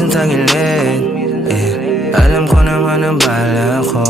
minsan tagilid, alam ko naman ang bala ko.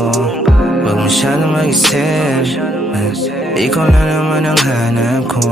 Huwag masyadong mag-isip, ikaw na naman ang hanap ko.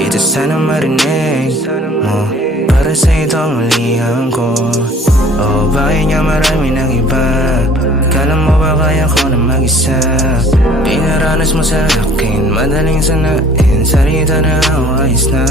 Ito sana marinig mo, para sa ito ang ulihan ko. O bakit nga marami ng iba? Kala mo ba kaya ko na mag-isa? Pinaranas mo sa akin, madaling sanain. Sarita na ako, ayos na.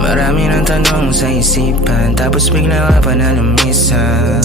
Marami ng tanong sa isipan, tapos bigla ka pa na lumisan.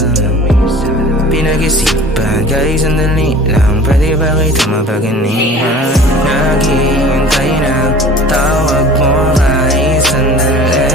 Pinag-isipan, kahit sandali lang, pwede ba kita mapaganihan? Naghihintay ng tawag mo kahit sandali.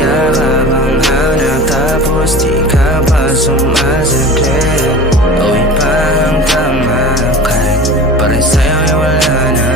Yakap ang hanap, tapos di ka pa sumasaglit. Uwi pa ang tama, kahit para sa'yo ay wala na.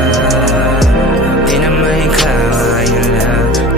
Di na may kaya,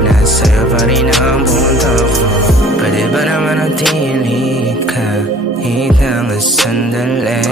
nasa'yo pa rin ang punto ko. Pwede ba naman natili ka ng sandali?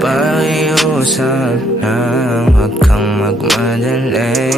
Pakiusap lang, huwag kang magmadali.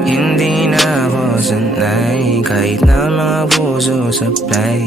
Hindi na ako sanay, kahit na mga puso sablay.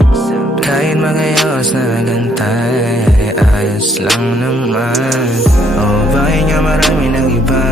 Kahit magayos na gantay, ayos lang naman. O bakit nga marami ng iba?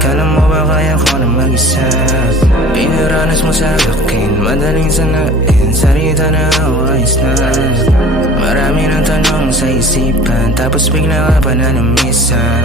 Kala mo ba kaya ko na mag-isa? Pinaranas mo sa akin, madaling sanain. Sarita na ako, ayos na. Marami ng tanong sa isipan, tapos bigla ka pa na lumisan.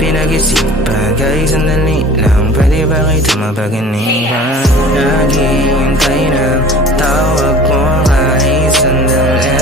Pinag-isipan, kahit sandali lang, pwede ba kita mapaganihan? Naghihintay ng tawag mo kahit sandali.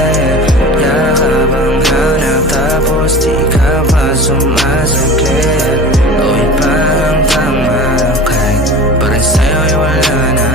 Yakap ang hanap, tapos di ka pa sumasaglit. Uwi pa ang tama, kahit para sa'yo ay wala na.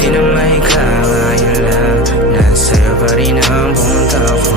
Di na may kaya lang, nasa'yo pa rin ang punta ko.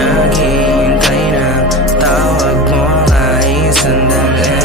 Naghihintay ng tawag mo kahit sandali.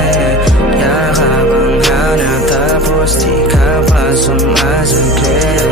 Yakap ang hanap, tapos di ka pa sumasaglit.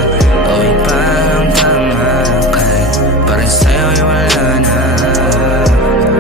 Uwi pa ang tama, kahit para sa'yo ay wala na.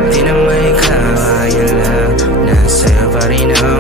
Di na may kaya lang, nasa'yo pa rin ang